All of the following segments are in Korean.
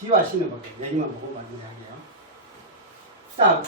비와 신을 볼게요. 얘기만 보고 맞는 이야기예요. 자,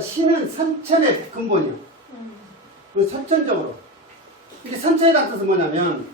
신은 선천의 근본이요. 그 선천적으로. 이게 선천이라는 뜻은 뭐냐면,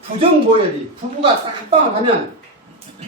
부정모열이, 부부가 딱 합방을 하면,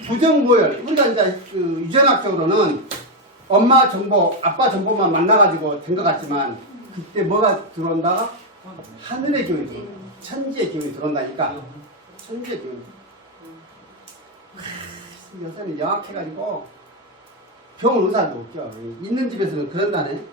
부정모열. 우리가 이제 그 유전학적으로는 엄마 정보, 아빠 정보만 만나가지고 된 것 같지만, 그때 뭐가 들어온다? 하늘의 기운이 들어온다. 천지의 기운이 들어온다니까. 천지의 기운이. 여자는 영악해가지고, 병원 의사도 없죠. 있는 집에서는 그런다네.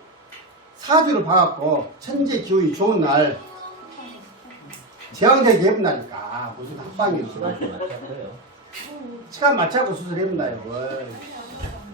사주를 봐갖고 천지의 기운이 좋은 날 제왕절개 해본다니까. 무슨 합방이요. 시간 맞춰서 수술해본다요.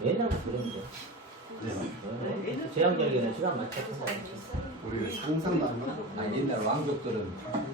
옛날부터 그런데. 제왕절개는 시간 맞춰서. 우리가 상상도 안 나. 아니 옛날 왕족들은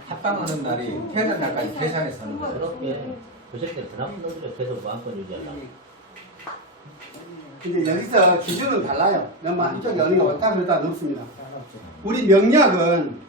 합방하는 날이 태어난 날까지 계산해서 하는 거예요. 그렇게 그 새끼들 더 나쁜 놈들이 계속 마음껏 유지하려고. 근데 여기서 기준은 달라요. 너무 한쪽이 어느 게 옳다 그러다 없습니다. 우리 명략은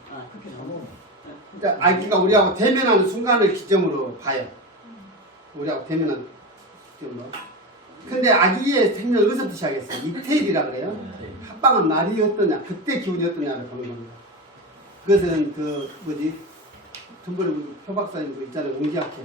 아기가 우리하고 대면하는 순간을 기점으로 봐요. 우리하고 대면하는 기점으로. 근데 아기의 생년을 어디서부터 시작했어요? 이태일이라 그래요. 합방한 날이 어떠냐, 그때 기운이 어떠냐를 보는 겁니다. 그것은 그 뭐지? tum블리 표박사님 그 있잖아요. 옹지학회.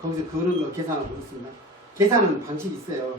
거기서 그런 거 계산을 보겠습니다. 계산하는 방식이 있어요.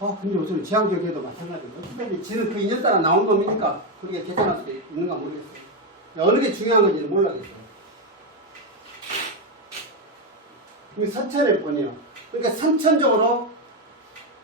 근데 요즘 제왕절개도 마찬가지고. 근데 지는 그 인연 따라 나온 놈이니까 그렇게 계산할 수도 있는가 모르겠어요. 어느 게 중요한 건지는 몰라겠어요. 이 선천일 뿐이요. 그러니까 선천적으로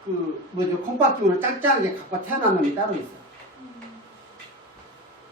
그 뭐죠 콩팥기운을 짱짱하게 갖고 태어난 놈이 따로 있어요.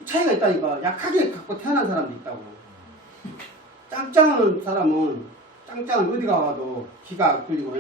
차이가 있다니까. 약하게 갖고 태어난 사람도 있다고. 짱짱한 사람은 짱짱은 어디 가봐도 기가 끌리고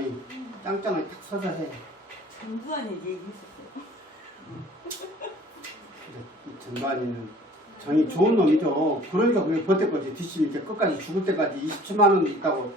짱짱을 탁 서서 해. 전두환 얘기 있었어요. 전두환이는 정이 좋은 놈이죠. 그러니까 그게 버텼거지. 뒷심이 이렇게 끝까지 죽을 때까지 27만 원 있다고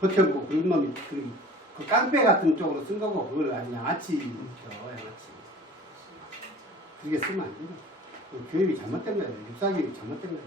버텼고 그런 놈이 그 깡패 같은 쪽으로 쓴 거고 그걸 아주 양아치 양아치. 그렇게 쓰면 안 돼요. 교육이 잘못된 거예요. 육사교육이 잘못된 거예요.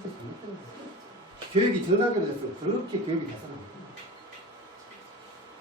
진짜 잘못된 거예요. 교육이 정상적으로 됐으면 그렇게 교육이 돼서는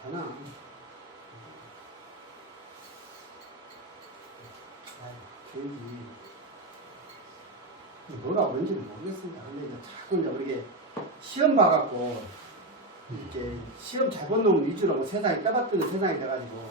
안 돼요. 하나. 교육이 뭐가 오는지는 모르겠습니다. 근데 이제 자꾸 이제 우리게 시험 봐갖고 이렇게 시험 잘 본 놈 위주로 뭐 세상에 까닥뜨는 세상이 돼가지고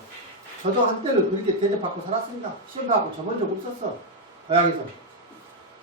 저도 한때는 그렇게 대접받고 살았습니다. 시험 봐갖고 저번 적 없었어. 고향에서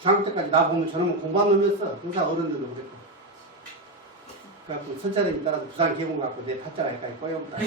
중학교 때까지 나 보면 저놈은 공부한 놈이었어. 항상 어른들도 그랬고. 그래갖고 선차장이 따라서 부산 계곡 갖고 내 타짜가 여기까지 꼬여온다.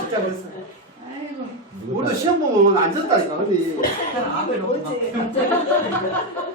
진짜 그랬어요. 아이고. 우리도 시험 보면 안 졌다니까. 근데 어제 갑자기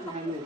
아니,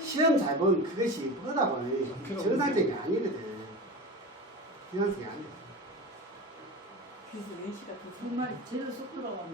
시험 잘 보면 그것이 뭐다고 정상적이 아니거든. 정상적이 아니거든. 그래서 은씨가 그 정말 제대로 쏙 들어가네.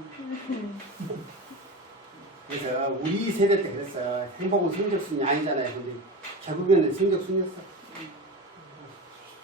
그래서 우리 세대 때 그랬어요. 행복은 성적순이 아니잖아요. 근데 결국에는 성적순이었어.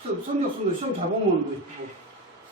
성적순도 시험 잘 보면 뭐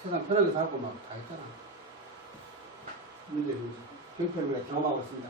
세상 편하게 살고 막 다 했잖아. 문제. 경패를 우리가 경험하고 있습니다.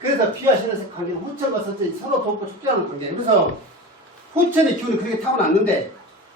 그래서 피와 신의 관계는 후천과 선천이 서로 돕고 축제하는 관계예요. 그래서 후천의 기운이 그렇게 타고났는데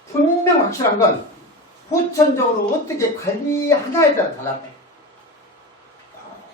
분명 확실한 건 후천적으로 어떻게 관리하냐에 따라 달랐다.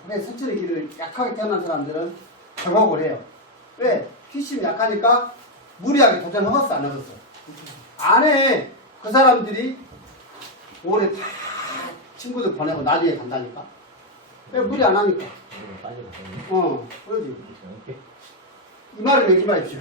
왜 선천의 기운을 약하게 태어난 사람들은 경험을 해요. 왜? 휘심이 약하니까 무리하게 도전해봤어 안 해봤어? 안 해. 그 사람들이 올해 다 친구들 보내고 나중에 간다니까. 왜 무리 안 하니까? 그러지. 이 말을 얘기 마십시오.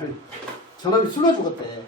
저놈이 술로 죽었대.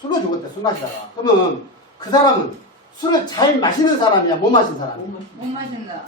술로 죽었대, 술 마시다가. 그러면 그 사람은 술을 잘 마시는 사람이야, 못 마신 사람이야? 못 마신다.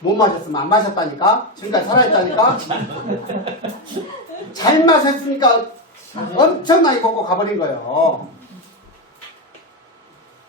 못 마셨으면 안 마셨다니까? 지금까지 살아있다니까? 잘 마셨으니까 엄청나게 걷고 가버린 거예요.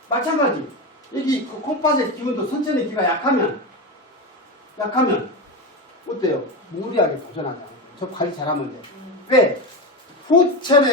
마찬가지. 여기 그 콩팥의 기운도 선천의 기가 약하면 어때요? 무리하게 도전하자. 저 관리 잘하면 돼. 왜? 후천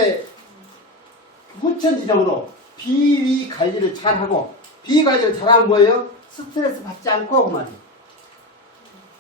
지정으로 비위 관리를 잘하고 비위 관리를 잘하면 뭐예요? 스트레스 받지 않고 그 말이에요.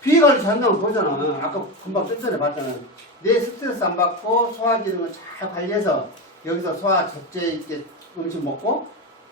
비위 관리 잘한다고 보잖아. 아까 금방 뜬전에 봤잖아. 내 스트레스 안 받고 소화 기능을 잘 관리해서 여기서 소화 적재 있게 음식 먹고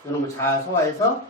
이놈을 잘 소화해서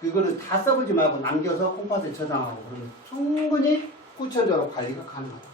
그거를 다 써보지 말고 남겨서 콩팥에 저장하고 그러면 충분히 후천적으로 관리가 가능하다.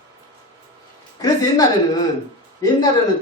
그래서 옛날에는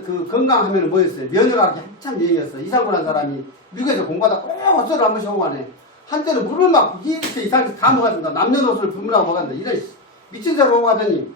그 건강하면 뭐였어요? 면역학이 한참 유행이었어. 이상구라는 사람이 미국에서 공부하다 꼭 헛소리를 한 번씩 하고 가네. 한때는 물을 막 이렇게 이상하게 다 먹었습니다. 남녀노소를 분문하고 먹었는데 이런 미친 소리 하고 가더니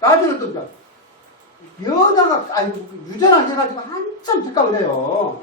나중에 또 면역학 아니 유전학 해가지고 한참 특강을 해요.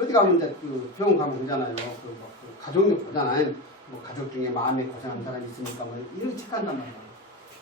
어디 가면 이제 그 병원 가면 그러잖아요. 그 가족력 보잖아요. 뭐 가족 중에 마음에 고생하는 사람이 있으니까 뭐 이런 책 한단 말이야.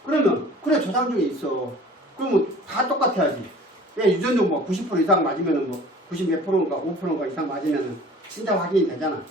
그러면 그래 조상 중에 있어. 그러면 다 똑같아야지. 왜 유전적 뭐 90% 이상 맞으면은 뭐 90 몇 프로인가 5%인가 이상 맞으면은 진짜 확인이 되잖아.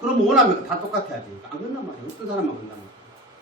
그럼 원하면 다 똑같아야지. 안 그런단 말이야. 어떤 사람만 그런단 말이야.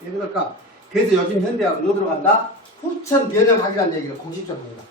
왜 그럴까? 그래서 요즘 현대학은 어디로 간다? 후천 면역학이라는 얘기를 공식적으로 합니다.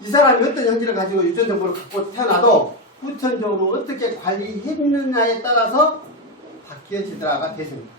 이 사람이 어떤 형질을 가지고 유전 정보를 갖고 태어나도 후천적으로 어떻게 관리했느냐에 따라서 바뀌어지더라가 됐습니다.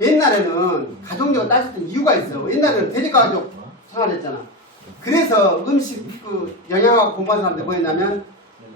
옛날에는 가족력을 따졌던 이유가 있어요. 옛날에는 대립가족 생활했잖아. 그래서 음식 그 영양학 공부하는 사람들 뭐였냐면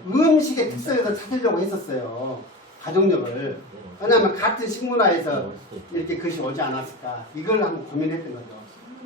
음식의 특성에서 찾으려고 했었어요. 가족력을. 왜냐하면 같은 식문화에서 이렇게 것이 오지 않았을까. 이걸 한번 고민했던 거죠.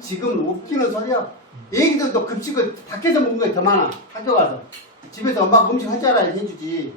지금은 웃기는 소리야. 애기들도 급식을 밖에서 먹는 게 더 많아. 학교 가서. 집에서 엄마가 음식 할 줄 알아야 해주지.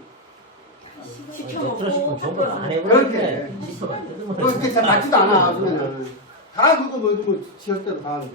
doctorship 정보를 안 그렇게. 해보는데 그렇게 잘 맞지도 않아. 그러면은. 다 그거 뭐 지역대로 다 하는데.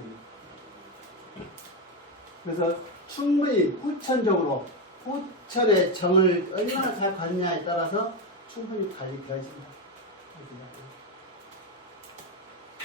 그래서 충분히 후천적으로 후천의 정을 얼마나 잘 관리냐에 따라서 충분히 관리되어진다.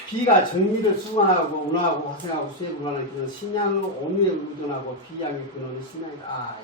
비가 정미를 수반하고 운하고 화생하고 수액 운하는 그런 신양을 온유에 의존하고 비양의 근원은 신양이다.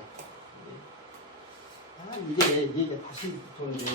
이게 다시 붙었는데.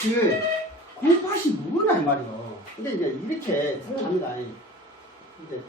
그 콩팥이 뭐냐 이 말이요. 근데 이제 이렇게 생각합니다. 근데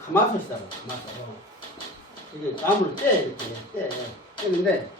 가마솥이다고 가마솥. 이게 나무를 이렇게 떼는데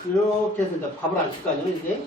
그렇게 해서 이제 밥을 안 칠 거 아니에요, 이게?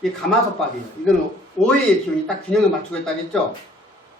이게 가마솥밥이에요. 이거는 오해의 기운이 딱 균형을 맞추고 있다고 했죠?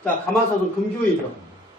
자, 가마솥은 금기운이죠.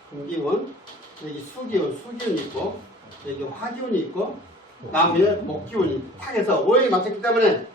금기운. 여기 수기운이 있고, 여기 화기운이 있고, 다음에 목기운이 탁 해서 오해에 맞췄기 때문에,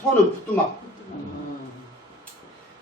토는 부뚜막.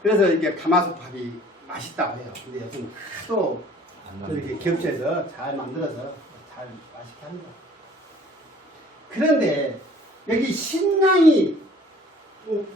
그래서 이게 가마솥밥이 맛있다고 해요. 근데 요즘 하도 그렇게 겹쳐서 잘 만들어서 잘 맛있게 합니다. 그런데 여기 신랑이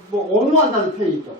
뭐 온화한다는 표현이 있죠.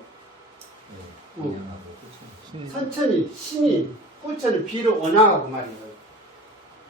선천이 신이 후천을 비를 온화하고 말이에요.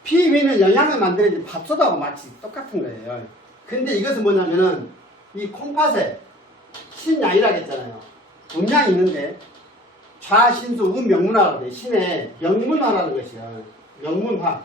피 위는 영양을 만드는 밥솥하고 마치 똑같은 거예요. 근데 이것은 뭐냐면은 이 콩팥에 신양이라고 했잖아요. 음양이 있는데 좌신수 음명문화라고 돼. 신의 명문화라는 것이야. 명문화.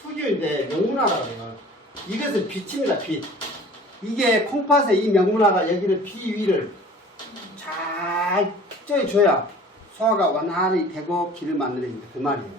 수기인데 명문화라고 해요. 이것은 빛입니다. 빛. 이게 콩팥의 이 명문화가 여기를 비 위를 잘 쪄줘야 소화가 완화히 되고 기를 만들어진다. 그 말이에요.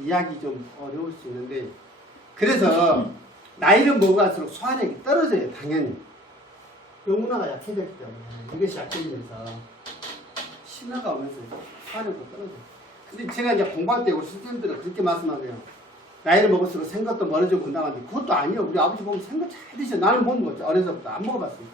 이야기 좀 어려울 수 있는데 그래서 나이를 먹어갈수록 소화력이 떨어져요. 당연히. 명문화가 약해졌기 때문에 이것이 약해지면서 신화가 오면서 소화력도 떨어져요. 근데 제가 이제 공부할 때 우리 선생님들은 그렇게 말씀하세요. 나이를 먹을수록 생것도 멀어지고 건강한데 그것도 아니에요. 우리 아버지 보면 생것 잘 드셔. 나는 못 먹었죠. 어려서부터 안 먹어봤으니까.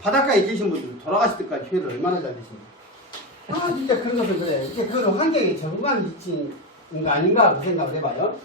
바닷가에 계신 분들은 돌아가실 때까지 회를 얼마나 잘 드십니까? 아 진짜 그런 것들 그래. 이게 그런 환경에 적응한 미친 거 아닌가 그 생각을 해봐요.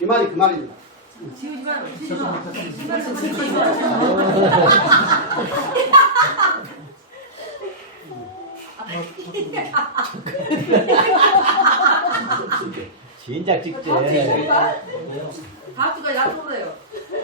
이 말이 그 말입니다. 지우지 마. 지우지 마. 진작 직제. 다투가 약속을 해요.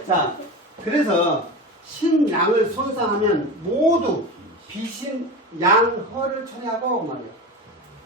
자, 그래서 신양을 손상하면 모두 비신 양허를 처리하고 말이에요.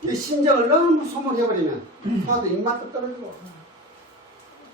이 신정을 너무 소모해버리면 소화도 입맛도 떨어지고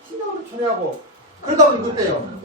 신정을 처리하고 그러다 보니 그때요.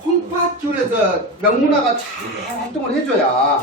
콩팥 기운에서 명문화가 잘 활동을 해줘야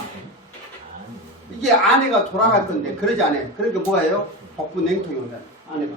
이게 안에가 돌아갈 건데 그러지 않아요. 그러니까 뭐예요? 복부 냉통이 온다. 안에가.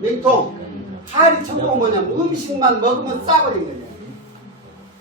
냉통. 하리 천국은 뭐냐면 음식만 먹으면 싸버린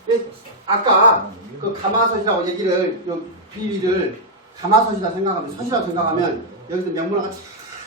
거예요. 아까 그 가마솥이라고 얘기를 요 비위를 가마솥이라 생각하면 솥이라고 생각하면 여기서 명문화가 쫙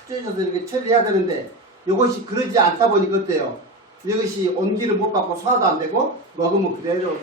쪄져서 이렇게 처리해야 되는데 이것이 그러지 않다 보니까 어때요? 이것이 온기를 못 받고 소화도 안 되고 먹으면 그대로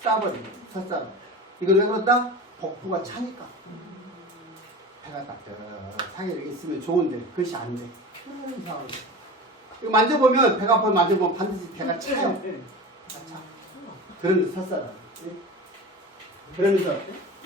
싸버립니다. sad싸. 이걸 왜 그렇다? 복부가 차니까. 배가 딱딱하게 이렇게 있으면 좋은데 그것이 안 돼. 이상하게. 이거 만져보면 배가 아프면 만져보면 반드시 배가 차요. 차. 그러면서 sad싸라. 그러면서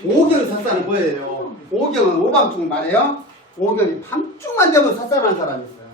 오경 삿사는 뭐예요? 오경은 오밤중 말이에요. 오경이 밤중만 되면 삿사하는 사람이 있어요.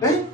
네?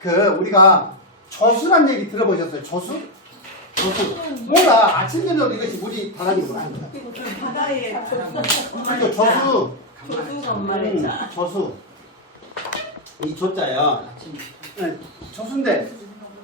그 우리가 저수란 얘기 들어보셨어요? 저수? 저수. 뭐가 아침 저녁 이것이 물이 달라지고 하는 거야. 바다에 그러니까 저수. 저수. 이 조자요. 네, 저수인데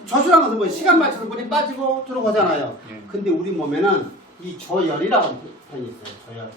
저수란 것은 뭐 시간 맞춰서 물이 빠지고 들어가잖아요. 근데 우리 몸에는 이 저열이라고 하는 편이 있어요. 저열.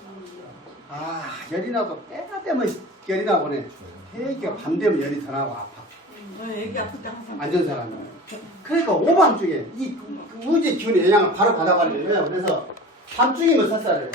아, 열이 나고 때가 되면 열이 나고네. 되게 밤 되면 열이 더 나고 아파. 애기 아플 때 항상 안전 사람이에요. 그러니까 오밤중에 이 우주의 기운의 영향을 바로 받아가려면 그래서 밤중이면 삿살을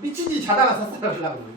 미치지 자다가 삿살을 하려고 해요.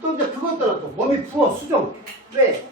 또 이제 그것 떠나 또 몸이 부어 수종. 왜?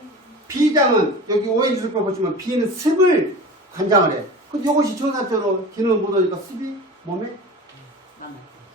비장은 여기 오행술표 보시면 비는 습을 관장을 해. 근데 이것이 정상적으로 기능을 못하니까 습이 몸에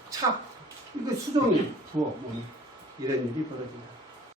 차. 이거 수종이 부어 몸이 이런 일이 벌어진다.